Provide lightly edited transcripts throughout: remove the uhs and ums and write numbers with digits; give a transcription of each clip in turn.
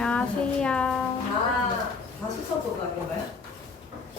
안녕하세요. 다 수석고 학교인가요?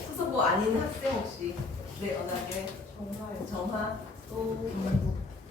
수석고 아닌 학생 혹시? 네, 어느 학교에? 정화, 또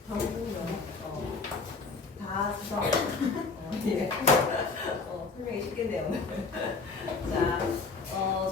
경북, 다 수석. 예. 설명이 쉽겠네요, 오늘. 자,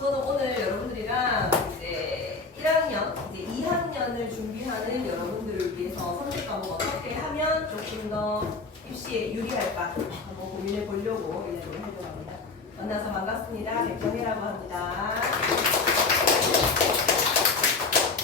저는 오늘 여러분들이랑 이제 1학년, 이제 2학년을 준비하는 여러분들을 위해서 선택 과목 어떻게 하면 조금 더 입시에 유리할까 한번 고민해 보려고 이야기를 하려고 합니다. 만나서 반갑습니다. 백정혜라고 합니다.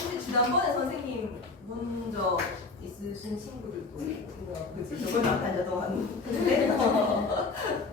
혹시 지난번에 선생님 본 적 있으신 친구들도 그치? 저번에 안 다녀도 왔는데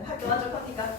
학교 만족합니까?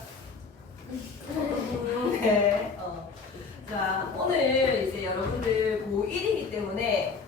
네. 자, 오늘 이제 여러분들 고1이기 때문에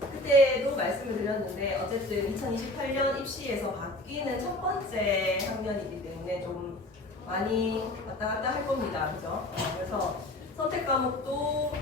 그때도 말씀을 드렸는데 어쨌든 2028년 입시에서 바뀌는 첫 번째 학년이기 때문에 좀 많이 왔다 갔다 할 겁니다. 그죠? 그래서 선택 과목도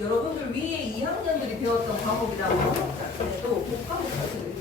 여러분들 위에 2학년들이 배웠던 과목이랑 과목 자체도 교과목 자체를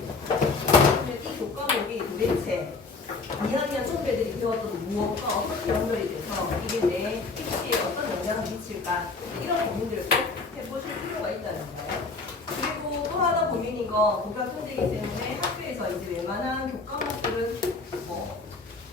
이 교과목이 도대체 2학년 선배들이 배웠던 무엇과 어떻게 연결이 돼서 이게 내 입시에 어떤 영향을 미칠까 이런 고민들을 꼭 해보실 필요가 있다는 거예요. 그리고 또 하나 고민인 거 고교학 통제이기 때문에 학교에서 이제 웬만한 교과목들은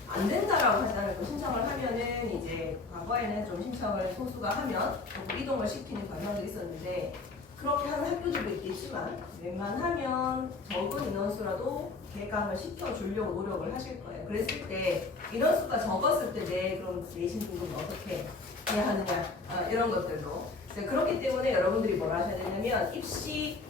안 된다라고 하잖아요. 신청을 하면은 이제 과거에는 좀 신청을 소수가 하면 이동을 시키는 과정도 있었는데 그렇게 하는 학교들도 있겠지만 웬만하면 적은 인원수라도 개강을 시켜주려고 노력을 하실 거예요. 그랬을 때 인원수가 적었을 때 내 그런 내신 등급을 어떻게 해야 하느냐 이런 것들도 그렇기 때문에 여러분들이 뭘 하셔야 되냐면 입시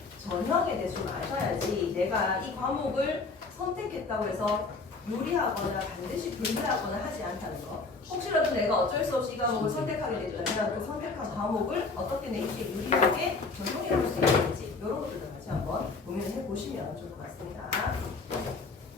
전형에 대해서 좀 아셔야지 내가 이 과목을 선택했다고 해서 유리하거나 반드시 불리하거나 하지 않다는 거. 혹시라도 내가 어쩔 수 없이 이 과목을 선택하게 됐다면 그 선택한 과목을 어떻게 내 입시에 유리하게 적용해 볼 수 있는지 이런 것들도 같이 한번 고민을 해보시면 좋을 것 같습니다.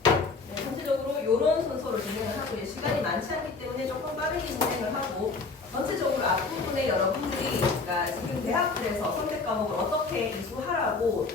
네, 전체적으로 이런 순서로 진행을 하고 시간이 많지 않기 때문에 조금 빠르게 진행을 하고 전체적으로 앞부분에 여러분들이 그러니까 지금 대학들에서 선택 과목을 어떻게 이수하라고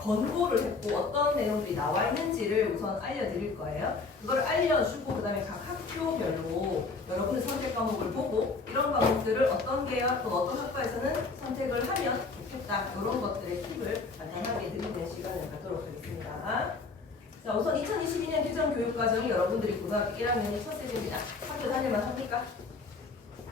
권고를 했고 어떤 내용들이 나와 있는지를 우선 알려드릴 거예요. 그걸 알려주고 그 다음에 각 학교별로 여러분의 선택 과목을 보고 이런 과목들을 어떤 계열 또 어떤 학과에서는 선택을 하면 좋겠다 이런 것들의 팁을 간단하게 드리는 시간을 갖도록 하겠습니다. 자, 우선 2022년 개정 교육과정이 여러분들이 고등학교 1학년이 첫 세대입니다. 학교 다닐만 합니까?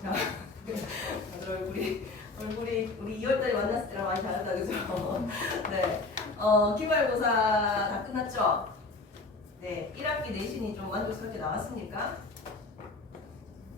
자, 얼굴이 우리 2월달에 만났을 때랑 많이 다르다 그죠? 네, 기말고사 다 끝났죠? 네, 1학기 내신이 좀 만족스럽게 나왔습니까?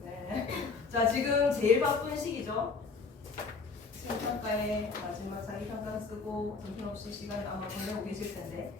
네, 자 지금 제일 바쁜 시기죠? 시험평가에 마지막 자기평가 쓰고 정신없이 시간을 아마 보내고 계실 텐데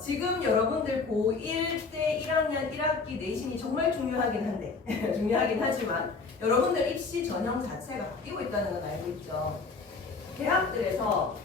지금 여러분들 고1 때 1학년 1학기 내신이 정말 중요하긴 한데 중요하긴 하지만 여러분들 입시 전형 자체가 바뀌고 있다는 건 알고 있죠. 대학들에서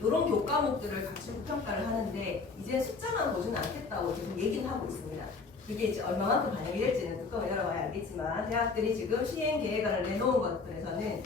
이런 교과목들을 가지고 평가를 하는데 이제 숫자만 보지는 않겠다고 지금 얘기는 하고 있습니다. 그게 이제 얼마만큼 반영이 될지는 뚜껑을 열어봐야 알겠지만 대학들이 지금 시행 계획안을 내놓은 것들에서는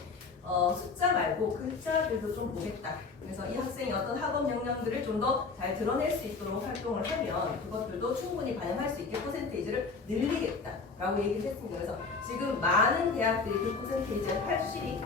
숫자 말고 글자들도 좀 보겠다. 그래서 이 학생이 어떤 학업 역량들을 좀 더 잘 드러낼 수 있도록 활동을 하면 그것들도 충분히 반영할 수 있게 퍼센테이지를 늘리겠다라고 얘기를 했습니다. 그래서 지금 많은 대학들이 그 퍼센테이지의 확실히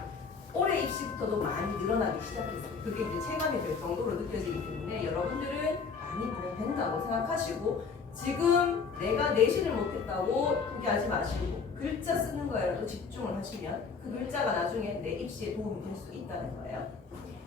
올해 입시부터도 많이 늘어나기 시작했어요. 그게 이제 체감이 될 정도로 느껴지기 때문에 여러분들은 많이 반영된다고 생각하시고 지금 내가 내신을 못했다고 포기하지 마시고 글자 쓰는 거에라도 집중을 하시면 그 글자가 나중에 내 입시에 도움이 될 수 있다는 거예요.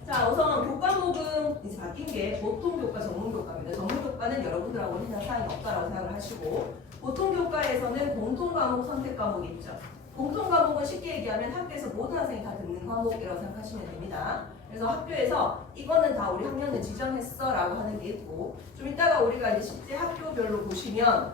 자, 우선 교과목은 이제 바뀐 게 보통 교과, 전문 교과입니다. 전문 교과는 여러분들하고는 해당 사항이 없다라고 생각을 하시고 보통 교과에서는 공통 과목, 선택 과목이 있죠. 공통 과목은 쉽게 얘기하면 학교에서 모든 학생이 다 듣는 과목이라고 생각하시면 됩니다. 그래서 학교에서 이거는 다 우리 학년은 지정했어 라고 하는 게 있고 좀 이따가 우리가 이제 실제 학교별로 보시면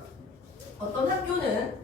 어떤 학교는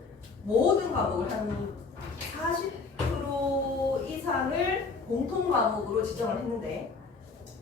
모든 과목을 한 40% 이상을 공통 과목으로 지정을 했는데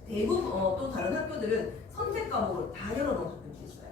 대부분 또 다른 학교들은 선택 과목으로 다 열어놓은 학교도 있어요.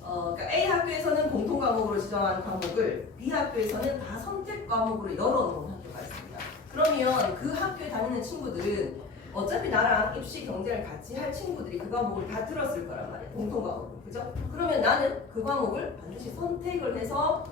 그러니까 A 학교에서는 공통 과목으로 지정한 과목을 B 학교에서는 다 선택 과목으로 열어놓은 학교가 있습니다. 그러면 그 학교에 다니는 친구들은 어차피 나랑 입시 경쟁을 같이 할 친구들이 그 과목을 다 들었을 거란 말이야. 공통 과목을. 그죠? 그러면 나는 그 과목을 반드시 선택을 해서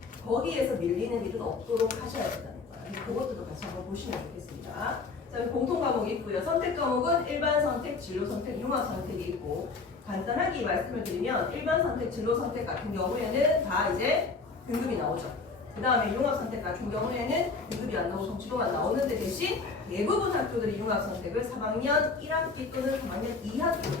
거기에서 밀리는 일은 없도록 하셔야 된다는 거야. 그래서 그것도 같이 한번 보시면 좋겠습니다. 자, 공통 과목이 있고요. 선택 과목은 일반 선택, 진로 선택, 융합 선택이 있고 간단하게 말씀을 드리면 일반 선택, 진로 선택 같은 경우에는 다 이제 등급이 나오죠. 그 다음에 융합 선택 같은 경우에는 등급이 안 나오고 성취도만 나오는데 대신 대부분 학교들이 융합 선택을 3학년 1학기 또는 3학년 2학기로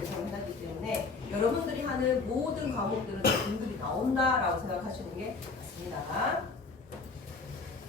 배정해놨기 때문에 여러분들이 하는 모든 과목들은 등급이 나온다라고 생각하시는 게 맞습니다.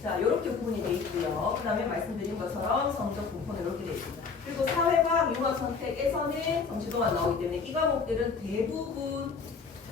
자, 이렇게 구분이 되어 있고요. 그 다음에 말씀드린 것처럼 성적 분포는 이렇게 되어 있습니다. 그리고 사회과학 융합 선택에서는 성취도만 나오기 때문에 이 과목들은 대부분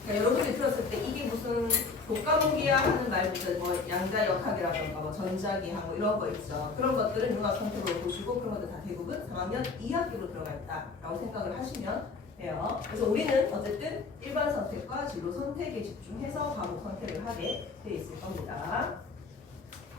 그러니까 여러분들이 들었을 때 이게 무슨 독과목이야 하는 말부터 뭐 양자역학이라던가 뭐 전자기학 뭐 이런 거 있죠. 그런 것들은 융합 선택으로 보시고 그런 것들 다 대부분 3학년 2학기로 들어가 있다라고 생각을 하시면 돼요. 그래서 우리는 어쨌든 일반 선택과 진로 선택에 집중해서 과목 선택을 하게 돼 있을 겁니다.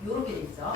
요렇게 돼 있죠.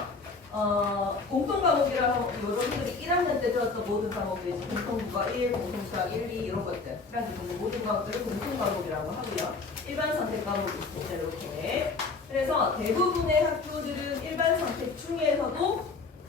공통 과목이라고 여러분들이 1학년 때 들었던 모든 과목들 이제 공통국어 1, 공통수학 1, 2 이런 것들 1학년 때 모든 과목들을 공통 과목이라고 하고요. 일반 선택 과목이 있습니다. 이렇게. 그래서 대부분의 학교들은 일반 선택 중에서도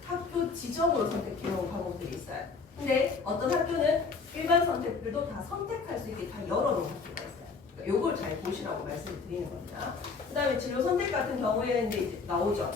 학교 지정으로 선택해놓은 과목들이 있어요. 근데 어떤 학교는 일반 선택들도 다 선택할 수 있게 다 열어놓은 학교가 있어요. 그러니까 요걸 잘 보시라고 말씀을 드리는 겁니다. 그 다음에 진로 선택 같은 경우에는 이제 나오죠.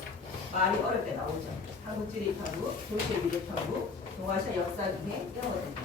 말이 어릴 때 나오죠. 한국지리탐구, 도시의 미래탐구, 동아시아 역사기행 이런 것들입니다.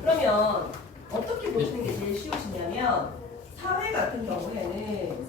그러면 어떻게 보시는 게 제일 쉬우시냐면 사회 같은 경우에는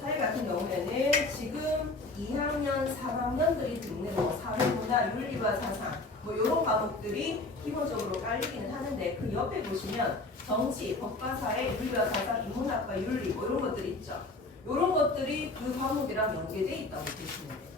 지금 2학년, 3학년들이 듣는 뭐 사회문화, 윤리와 사상 뭐 이런 과목들이 기본적으로 깔리기는 하는데 그 옆에 보시면 정치, 법과 사회, 윤리와 사상, 인문학과 윤리 뭐 이런 것들이 있죠. 이런 것들이 그 과목이랑 연계되어 있다고 보시면 돼요.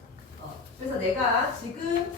그래서 내가 지금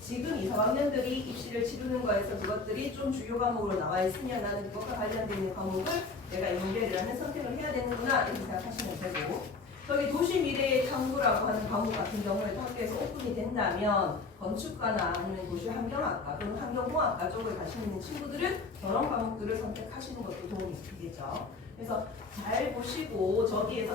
2, 3학년들이 입시를 치르는 거에서 그것들이 좀 주요 과목으로 나와 있으면 나는 그것과 관련되어 있는 과목을 내가 연계를 하는 선택을 해야 되는구나 이렇게 생각하시면 되고 저기 도시미래의 탐구라고 하는 과목 같은 경우에도 학교에서 오픈이 된다면 건축과나 아니면 도시 환경학과 또는 환경공학과 쪽을 가시는 친구들은 저런 과목들을 선택하시는 것도 도움이 되겠죠. 그래서 잘 보시고 저기에서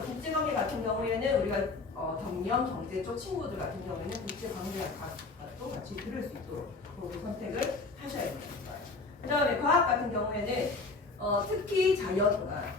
국제관계 같은 경우에는 우리가 경영, 경제 쪽 친구들 같은 경우에는 국제관계학도 같이 들을 수 있도록 그렇게 선택을 하셔야 됩니다. 그 다음에 과학 같은 경우에는 특히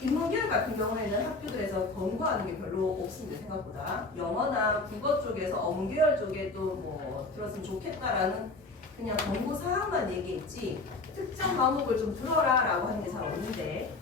인문계열 같은 경우에는 학교들에서 권고하는 게 별로 없습니다. 생각보다 영어나 국어 쪽에서 어문계열 쪽에도 뭐 들었으면 좋겠다라는 그냥 권고 사항만 얘기했지 특정 과목을 좀 들어라 라고 하는 게 잘 없는데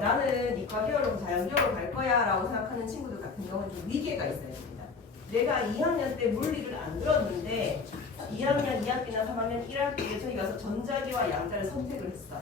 나는 이과 계열로 자연계열로 갈 거야 라고 생각하는 친구들 같은 경우는 좀 위계가 있어야 됩니다. 내가 2학년 때 물리를 안 들었는데 2학년 2학기나 3학년 1학기에 저희 가서 전자기와 양자를 선택을 했어.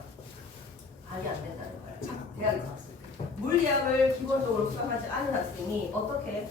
말이 안 된다는 거야. 대학에 나왔을 때. 물리학을 기본적으로 수강하지 않은 학생이 어떻게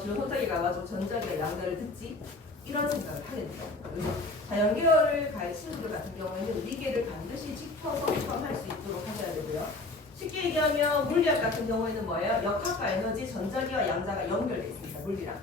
진로 선택에 가가지고 전자기와 양자를 듣지? 이런 생각을 하게 돼요. 그래서 자연계열을 갈 친구들 같은 경우에는 위계를 반드시 짚어서 수강할 수 있도록 하셔야 되고요. 쉽게 얘기하면 물리학 같은 경우에는 뭐예요? 역학과 에너지, 전자기와 양자가 연결되어 있습니다. 물리랑.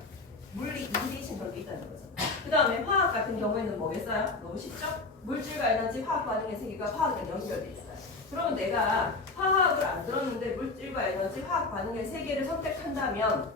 물리 2대 신경이 있다는 거죠. 그 다음에 화학 같은 경우에는 뭐겠어요? 너무 쉽죠? 물질과 에너지, 화학 반응의 세계가 화학이랑 연결되어 있어요. 그러면 내가 화학을 안 들었는데 물질과 에너지, 화학 반응의 세계를 선택한다면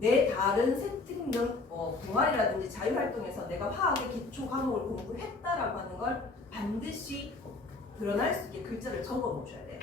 내 다른 생특명 동아리라든지 자유활동에서 내가 화학의 기초 과목을 공부했다라고 하는 걸 반드시 드러날 수 있게 글자를 적어 놓으셔야 돼요.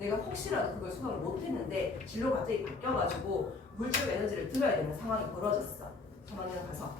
내가 혹시라도 그걸 수강을 못했는데 진로가 갑자기 바뀌어가지고 물질 에너지를 들어야 되는 상황이 벌어졌어. 3학년 가서.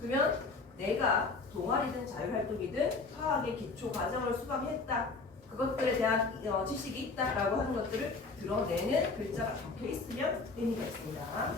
그러면 내가 동아리든 자유활동이든 화학의 기초 과정을 수강했다. 그것들에 대한 지식이 있다라고 하는 것들을 드러내는 글자가 적혀 있으면 의미가 있습니다.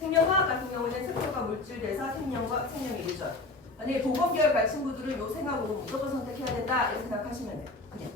생명과학 같은 경우는 세포가 물질 대사 생명과 생명의 유전. 만약에 보건계열 갈 친구들은 요 생각으로 무조건 선택해야 된다 이렇게 생각하시면 돼요. 그냥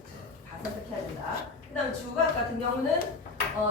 다 선택해야 된다. 그 다음 지구과학 같은 경우는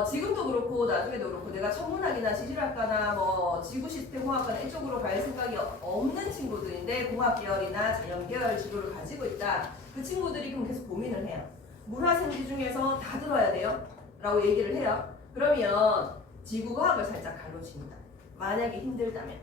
지금도 그렇고 나중에도 그렇고 내가 천문학이나 지질학과나 뭐 지구시스템공학과나 이쪽으로 갈 생각이 없는 친구들인데 공학계열이나 자연계열 진로를 가지고 있다. 그 친구들이 그럼 계속 고민을 해요. 문화생지 중에서 다 들어야 돼요? 라고 얘기를 해요. 그러면 지구과학을 살짝 가로칩니다. 만약에 힘들다면.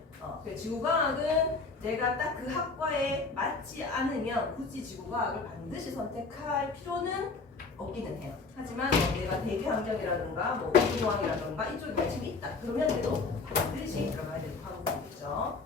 지구과학은 내가 딱 그 학과에 맞지 않으면 굳이 지구과학을 반드시 선택할 필요는 없기는 해요. 하지만 내가 대기 환경이라든가 뭐 우주공학이라든가 이쪽에 관심이 있다. 그러면 그래도 반드시 들어가야 되는 과목이겠죠.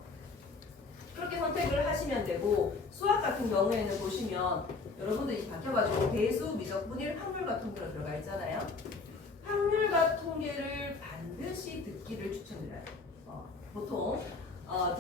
그렇게 선택을 하시면 되고, 수학 같은 경우에는 보시면 여러분들이 바뀌어가지고 배수, 미적분일, 확률과 통계로 들어가 있잖아요. 확률과 통계를 반드시 듣기를 추천드려요. 보통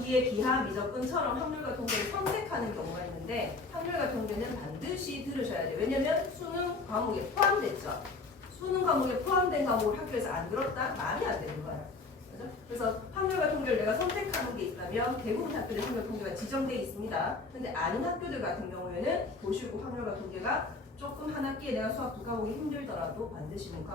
뒤에 기하, 미적분처럼 확률과 통계를 선택하는 경우가 있는데, 확률과 통계는 반드시 들으셔야 돼요. 왜냐면 수능 과목에 포함됐죠. 수능 과목에 포함된 과목을 학교에서 안 들었다? 말이 안 되는 거예요. 그죠? 그래서 확률과 통계를 내가 선택하는 게 있다면 대부분 학교들 확률 통계가 지정되어 있습니다. 근데 아닌 학교들 같은 경우에는 보시고 확률과 통계가 조금 한 학기에 내가 수학 두 과목이 힘들더라도 반드시 문과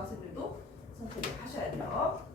학생들도 선택을 하셔야 돼요.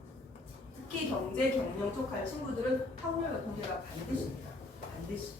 특히 경제, 경영 쪽 갈 친구들은 확률과 통계가 반드시입니다. 반드시.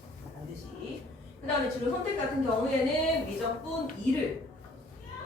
그 다음에 진로 선택 같은 경우에는 미적분 2를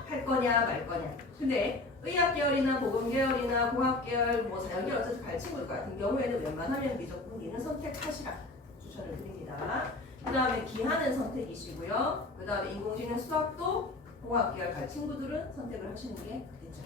할 거냐 말 거냐. 근데 의학 계열이나 보건 계열이나 공학 계열, 뭐 자연 계열 어쨌든 갈 친구들 같은 경우에는 웬만하면 미적분 2는 선택하시라 추천을 드립니다. 그 다음에 기하는 선택이시고요. 그 다음에 인공지능 수학도 공학 계열 갈 친구들은 선택을 하시는 게 되죠.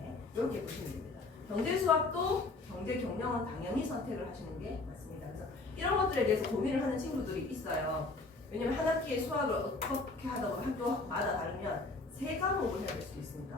네, 이렇게 보시면 됩니다. 경제 수학도 경제 경영은 당연히 선택을 하시는 게 맞습니다. 그래서 이런 것들에 대해서 고민을 하는 친구들이 있어요. 왜냐면 한 학기에 수학을 어떻게 하다 보면 학교마다 다르면 3과목을 해야 될 수도 있습니다.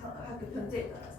학교 편제에 따라서.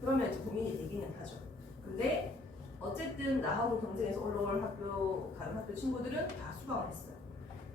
그러면 이제 고민이 되기는 하죠. 근데 어쨌든 나하고 경쟁에서 올라올 가는 학교 친구들은 다 수강을 했어요.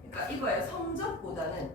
그러니까 이거예요. 성적보다는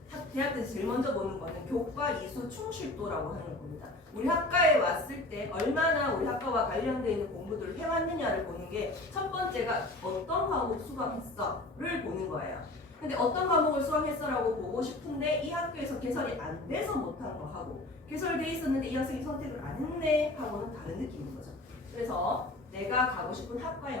대학 때서 제일 먼저 보는 거는 교과 이수 충실도라고 하는 걸 봅니다. 우리 학과에 왔을 때 얼마나 우리 학과와 관련되어 있는 공부들을 해왔느냐를 보는 게 첫 번째가 어떤 과목 수강했어를 보는 거예요. 근데 어떤 과목을 수강했어라고 보고 싶은데 이 학교에서 개설이 안 돼서 못한 거 하고 개설돼 있었는데 이 학생이 선택을 안 했네 하고는 다른 느낌인 거죠. 그래서 내가 가고 싶은 학과에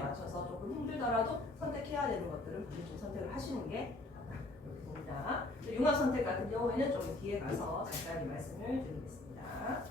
맞춰서 조금 힘들더라도 선택해야 되는 것들은 반드시 선택을 하시는 게 맞다. 융합 선택 같은 경우에는 좀 뒤에 가서 자세하게 말씀을 드리겠습니다.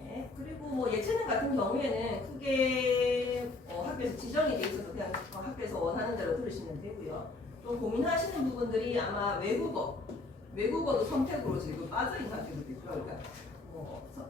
네, 그리고 뭐 예체능 같은 경우에는 크게 학교에서 지정이 돼 있어서 그냥 학교에서 원하는 대로 들으시면 되고요. 좀 고민하시는 부분들이 아마 외국어도 선택으로 지금 빠져있는 학교들도 있고요. 그러니까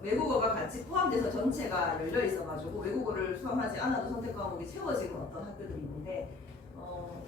외국어가 같이 포함돼서 전체가 열려 있어가지고 외국어를 수강하지 않아도 선택 과목이 채워지는 어떤 학교들이 있는데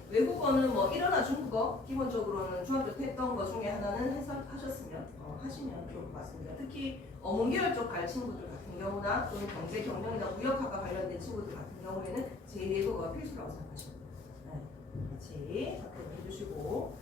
외국어는 뭐 일어나 중국어 기본적으로는 중학교 때 했던 것 중에 하나는 해석하셨으면 하시면 좋을 것 같습니다. 특히 어문계열 쪽 갈 친구들 같은 경우나 또는 경제 경영이나 무역학과 관련된 친구들 같은 경우에는 제2외국어가 필수라고 생각하시면 됩니다. 네, 같이 선택을 해주시고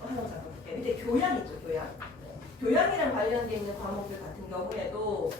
하나 잠깐 볼게요. 밑에 교양 있죠, 교양. 교양이랑 관련되어 있는 과목들 같은 경우에도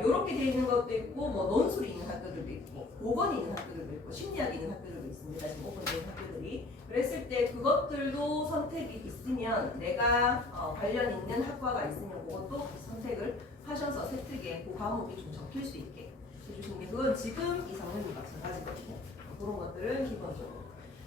이렇게 되어 있는 것도 있고 뭐 논술이 있는 학교들도 있고 보건이 있는 학교들도 있고 심리학이 있는 학교들도 있습니다. 지금 오픈된 학교들이. 그랬을 때 그것들도 선택이 있으면 내가 관련 있는 학과가 있으면 그것도 선택을 하셔서 세특에 그 과목이 좀 적힐 수 있게 해주시는 게 그건 지금 이상훈이 마찬가지거든요. 그런 것들은 기본적으로.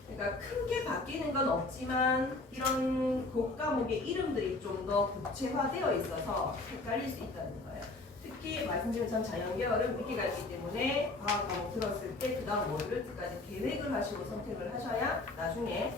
그러니까 크게 바뀌는 건 없지만 이런 교과목의 이름들이 좀 더 구체화되어 있어서 헷갈릴 수 있다는 거예요. 특히 말씀드린 전 자연계열은 위기가 있기 때문에 과학 과목 들었을 때 그 다음 월요일까지 계획을 하시고 선택을 하셔야 나중에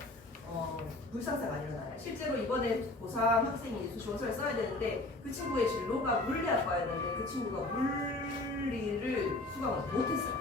불상사가 안 일어나요. 실제로 이번에 고3 학생이 수시원서를 써야 되는데 그 친구의 진로가 물리학과였는데 그 친구가 물리를 수강을 못했어요.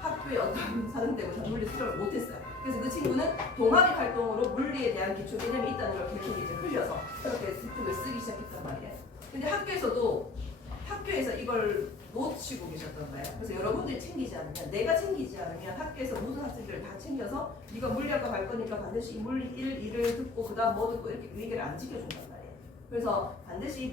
학교에 어떤 사정 때문에 물리 수강을 못했어요. 그래서 그 친구는 동아리 활동으로 물리에 대한 기초 개념이 있다는 걸 계속 이제 흘려서 그렇게 습득을 쓰기 시작했단 말이에요. 근데 학교에서 이걸 놓치고 계셨던 거예요. 그래서 여러분들이 챙기지 않으면, 내가 챙기지 않으면 학교에서 모든 학생들을 다 챙겨서 네가 물리학과 갈 거니까 반드시 이 물리 1, 2를 듣고 그 다음 뭐 듣고 이렇게 위계를 안 지켜준단 말이에요. 그래서 반드시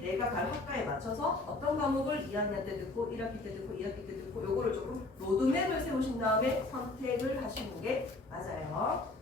내가 갈 학과에 맞춰서 어떤 과목을 2학년 때 듣고 1학기 때 듣고 2학기 때 듣고 요거를 조금 로드맵을 세우신 다음에 선택을 하시는 게 맞아요.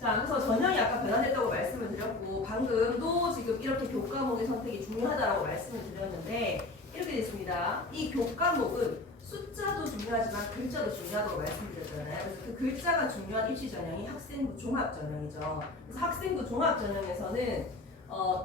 자, 그래서 전형이 아까 변화됐다고 말씀을 드렸고 방금도 지금 이렇게 교과목의 선택이 중요하다고 말씀을 드렸는데 이렇게 됐습니다. 이 교과목은 숫자도 중요하지만 글자도 중요하다고 말씀드렸잖아요. 그래서 그 글자가 중요한 입시 전형이 학생부 종합 전형이죠. 그래서 학생부 종합 전형에서는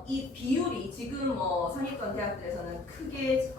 이 비율이 지금 상위권 대학들에서는 크게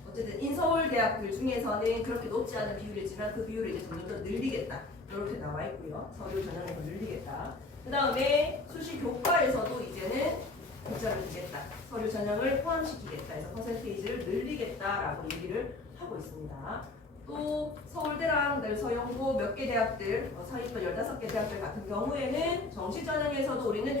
어쨌든 인서울 대학들 중에서는 그렇게 높지 않은 비율이지만 그 비율을 이제 점점 더 늘리겠다. 이렇게 나와 있고요. 서류 전형을 더 늘리겠다. 그 다음에 수시 교과에서도 이제는 문자를 주겠다. 서류 전형을 포함시키겠다. 해서 퍼센테이지를 늘리겠다라고 얘기를 하고 있습니다. 또 서울대랑 서영고 몇 개 대학들, 상위권 15개 대학들 같은 경우에는 정시 전형에서도 우리는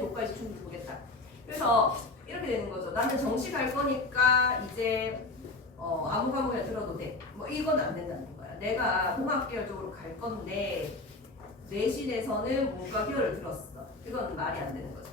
교과에서 충분히 보겠다. 그래서 이렇게 되는 거죠. 나는 정시 갈 거니까 이제 아무 과목이나 들어도 돼. 뭐 이건 안 된다는 거야. 내가 공학계열 쪽으로 갈 건데 내신에서는 문과 계열을 들었어. 이건 말이 안 되는 거죠.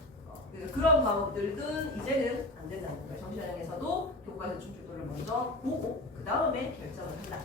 그런 과목들은 이제는 안 된다는 거예요. 정시 전형에서도 교과에서 충족도를 먼저 보고 그 다음에 결정을 한다.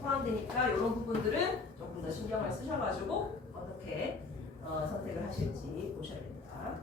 포함되니까 이런 부분들은 조금 더 신경을 쓰셔가지고 어떻게 선택을 하실지 보셔야 됩니다.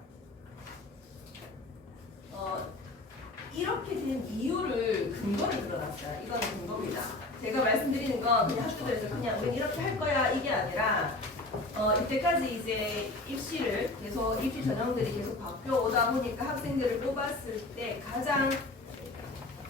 이렇게 된 이유를 근거를 들어놨어요. 이거는 근거입니다. 제가 말씀드리는 건 그냥 학교들에서 그냥 우린 이렇게 할 거야 이게 아니라 이때까지 이제 입시를 계속 입시 전형들이 계속 바뀌어 오다 보니까 학생들을 뽑았을 때 가장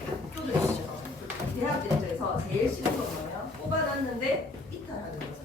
학교들이죠. 대학들에서 제일 싫은 건 뭐예요? 뽑아놨는데 이탈하는 거죠.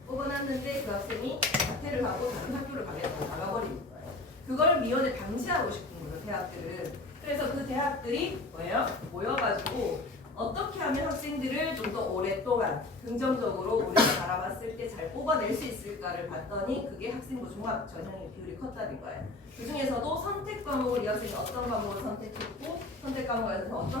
뽑아놨는데 그 학생이 자퇴를 하고 다른 학교를 가겠다고 나가버리는 거예요. 그걸 미연에 방지하고 싶은 거죠, 대학들은. 그래서 그 대학들이 뭐예요? 모여가지고 어떻게 하면 학생들을 좀 더 오랫동안 긍정적으로 우리가 바라봤을 때 잘 뽑아낼 수 있을까를 봤더니 그게 학생부 종합 전형의 비율이 컸다는 거예요. 그 중에서도 선택 과목을 이 학생이 어떤 과목을 선택했고 선택 과목에서 어떤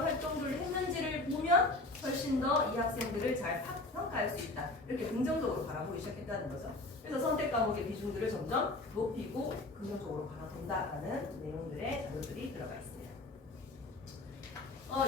활동들을 했는지를 보면 훨씬 더 이 학생들을 잘 평가할 수 있다. 이렇게 긍정적으로 바라보기 시작했다는 거죠. 그래서 선택 과목의 비중들을 점점 높이고 긍정적으로 바라본다라는 내용들의 자료들이 들어가 있습니다.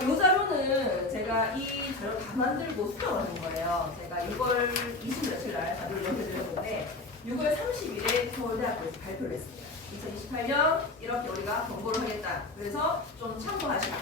이 자료는 제가 이 자료 다 만들고 수정하는 거예요. 제가 6월 20 며칠 날 자료를 연결드렸는데 6월 30일에 서울대학교에서 발표를 했습니다. 2028년 이렇게 우리가 공부를 하겠다. 그래서 좀 참고하시라.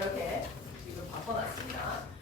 이렇게 지금 바꿔놨습니다.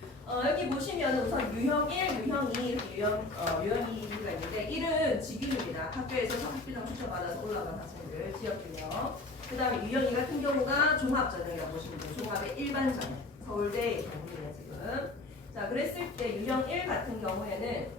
여기 보시면 우선 유형 1, 유형 2 이렇게 유형 2가 있는데 1은 직유입니다. 학교에서 학비당 추천받아서 올라간 학생들 지역규명. 그 다음에 유형 2 같은 경우가 종합전형이라고 보시면 돼요. 종합의 일반 전형. 서울대의 경우네요, 지금. 자, 그랬을 때 유형 1 같은 경우에는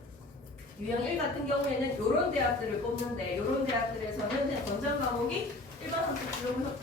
이런 대학들을 뽑는데 이런 대학들에서는 그냥 권장 과목이 일반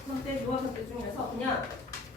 선택, 유학 선택 중에서 그냥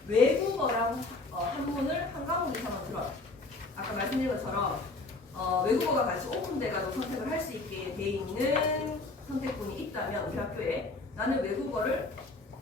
외국어랑 한문을 한 과목 이상은 들어요. 아까 말씀드린 것처럼 외국어가 같이 오픈돼가지고 선택을 할 수 있게 돼 있는 선택군이 있다면 우리 학교에 나는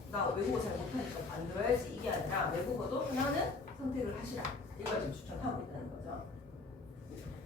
나 외국어 잘 못하니까 안 들어야지 이게 아니라 외국어도 하나는 선택을 하시라. 이걸 지금 추천하고 있다는 거죠.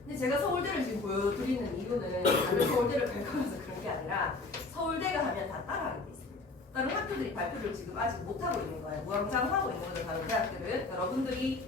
근데 제가 서울대를 지금 보여드리는 이유는 다른 서울대를 갈 거라서 그런 게 아니라 서울대가 하면 다 따라하게 돼 있습니다. 다른 학교들이 발표를 지금 아직 못하고 있는 거예요. 무함장하고 있는 거죠. 다른 대학들은. 여러분들이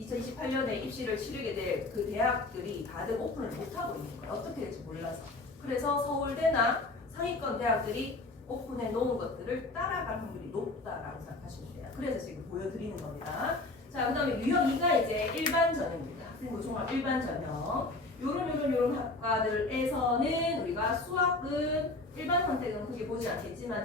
2028년에 입시를 치르게 될 그 대학들이 다들 오픈을 못하고 있는 거예요. 어떻게 될지 몰라서. 그래서 서울대나 상위권 대학들이 오픈해 놓은 것들을 따라갈 확률이 높다라고 생각하시면 돼요. 그래서 지금 보여드리는 겁니다. 자, 그 다음에 유형 2가 이제 일반 전형입니다. 학생부 종합 일반 전형. 요런 학과들에서는 우리가 수학은 일반 선택은 크게 보지 않겠지만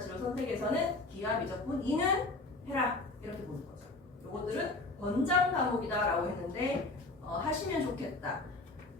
진로 선택에서는 기하 미적분 2는 해라. 이렇게 보는 거죠. 요것들은 권장 과목이다라고 했는데 하시면 좋겠다.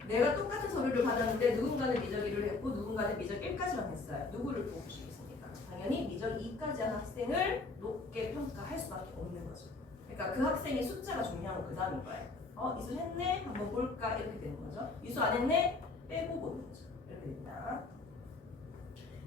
내가 똑같은 서류를 받았는데 누군가는 미적 1을 했고 누군가는 미적 1까지만 했어요. 누구를 뽑으시겠습니까? 당연히 미적 2까지 한 학생을 높게 평가할 수밖에 없는 거죠. 그러니까 그 학생의 숫자가 중요한 건 그 다음인 거예요. 이수 했네? 한번 볼까? 이렇게 되는 거죠. 이수 안 했네? 빼고 보는 거죠. 이렇게 됩니다.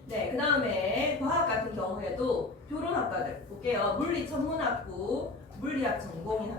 네, 그 다음에 과학 같은 경우에도 교론학과들 볼게요. 물리 천문학부, 물리학 전공인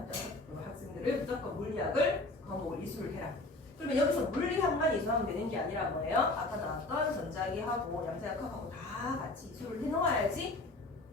학생들을 무조건 물리학을 과목을 이수를 해라. 그러면 여기서 물리학만 이수하면 되는 게 아니라 뭐예요? 아까 나왔던 전자기하고 양자역학하고 다 같이 이수를 해놓아야지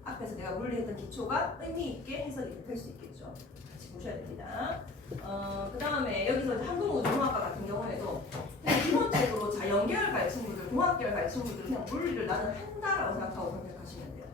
앞에서 내가 물리했던 기초가 의미 있게 해석이 될 수 있겠죠. 같이 보셔야 됩니다. 그 다음에 여기서 항공우주공학과 같은 경우에도 그냥 기본적으로 자연계열 갈 친구들, 공학계열 갈 친구들은 그냥 물리를 나는 한다라고 생각하고 선택하시면 돼요.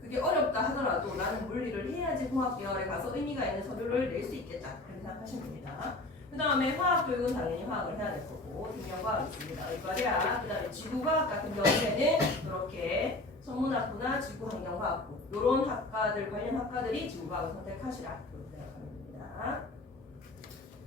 그게 어렵다 하더라도 나는 물리를 해야지 공학계열에 가서 의미가 있는 서류를 낼 수 있겠다. 그렇게 생각하시면 됩니다. 그 다음에 화학교육은 당연히 화학을 해야 될 거고, 등력과학이 있습니다. 의과대학, 그 다음에 지구과학 같은 경우에는 이렇게 천문학부나 지구환경과학부 이런 학과들 관련 학과들이 지구과학을 선택하시라 이렇게 생각하면 됩니다.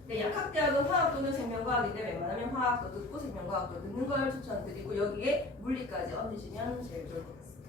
네, 약학대학은 화학 또는 생명과학인데 웬만하면 화학도 듣고 생명과학도 듣는 걸 추천드리고 여기에 물리까지 얹으시면 제일 좋을 것 같습니다.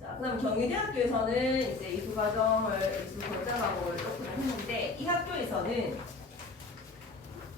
자, 그다음 경희대학교에서는 이제 이수 과정을 이수 결자 과목을 오픈을 했는데 이 학교에서는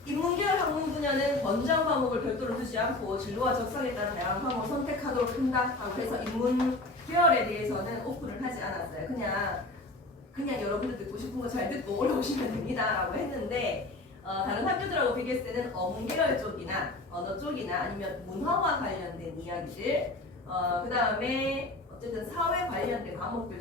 인문계열 학문 분야는 권장 과목을 별도로 두지 않고 진로와 적성에 따른 다양한 과목을 선택하도록 한다고 해서 인문계열에 대해서는 오픈을 하지 않았어요. 그냥 여러분들 듣고 싶은 거 잘 듣고 올라오시면 됩니다라고 했는데 다른 학교들하고 비교했을 때는 어문계열 쪽이나 언어 쪽이나 아니면 문화와 관련된 이야기들 그 다음에 어쨌든 사회 관련된 과목들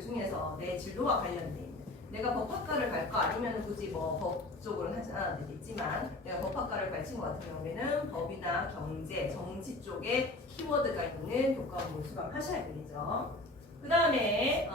중에서 내 진로와 관련된 내가 법학과를 갈까 아니면 굳이 뭐 법 쪽으로는 하지 않아도 되겠지만 내가 법학과를 갈 친구 같은 경우에는 법이나 경제, 정치 쪽에 키워드가 있는 교과목을 수강하셔야 되겠죠. 그 다음에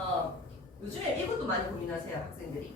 요즘에 이것도 많이 고민하세요 학생들이.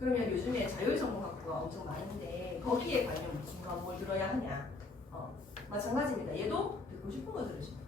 그러면 요즘에 자율전공학부가 엄청 많은데 거기에 관련 무슨 과목을 들어야 하냐. 마찬가지입니다. 얘도 듣고 싶은 거 들으시면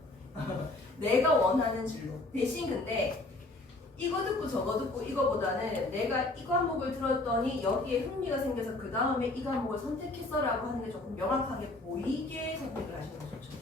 내가 원하는 진로. 대신 근데 이거 듣고 저거 듣고 이거보다는 내가 이 과목을 들었더니 여기에 흥미가 생겨서 그 다음에 이 과목을 선택했어라고 하는 게 조금 명확하게 보이게 선택을 하시는 게 좋죠.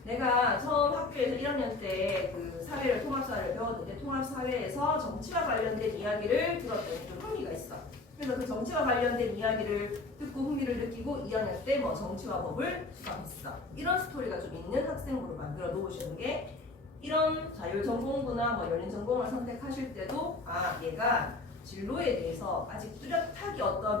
내가 처음 학교에서 1학년 때 그 사회를 통합사를 배웠는데 통합사회에서 정치와 관련된 이야기를 들었더니 좀 흥미가 있어. 그래서 그 정치와 관련된 이야기를 듣고 흥미를 느끼고 2학년 때 뭐 정치와 법을 수강했어. 이런 스토리가 좀 있는 학생으로 만들어 놓으시는 게 이런 자율전공부나 뭐 열린전공을 선택하실 때도 얘가 진로에 대해서 아직 뚜렷하게 어떤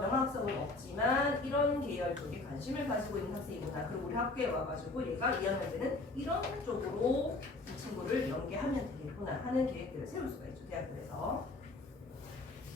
명확성은 없지만 이런 계열 쪽에 관심을 가지고 있는 학생이구나. 그리고 우리 학교에 와가지고 얘가 2학년 때는 이런 쪽으로 이 친구를 연계하면 되겠구나 하는 계획들을 세울 수가 있죠. 대학교에서.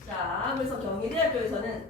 자, 그래서 경희대학교에서는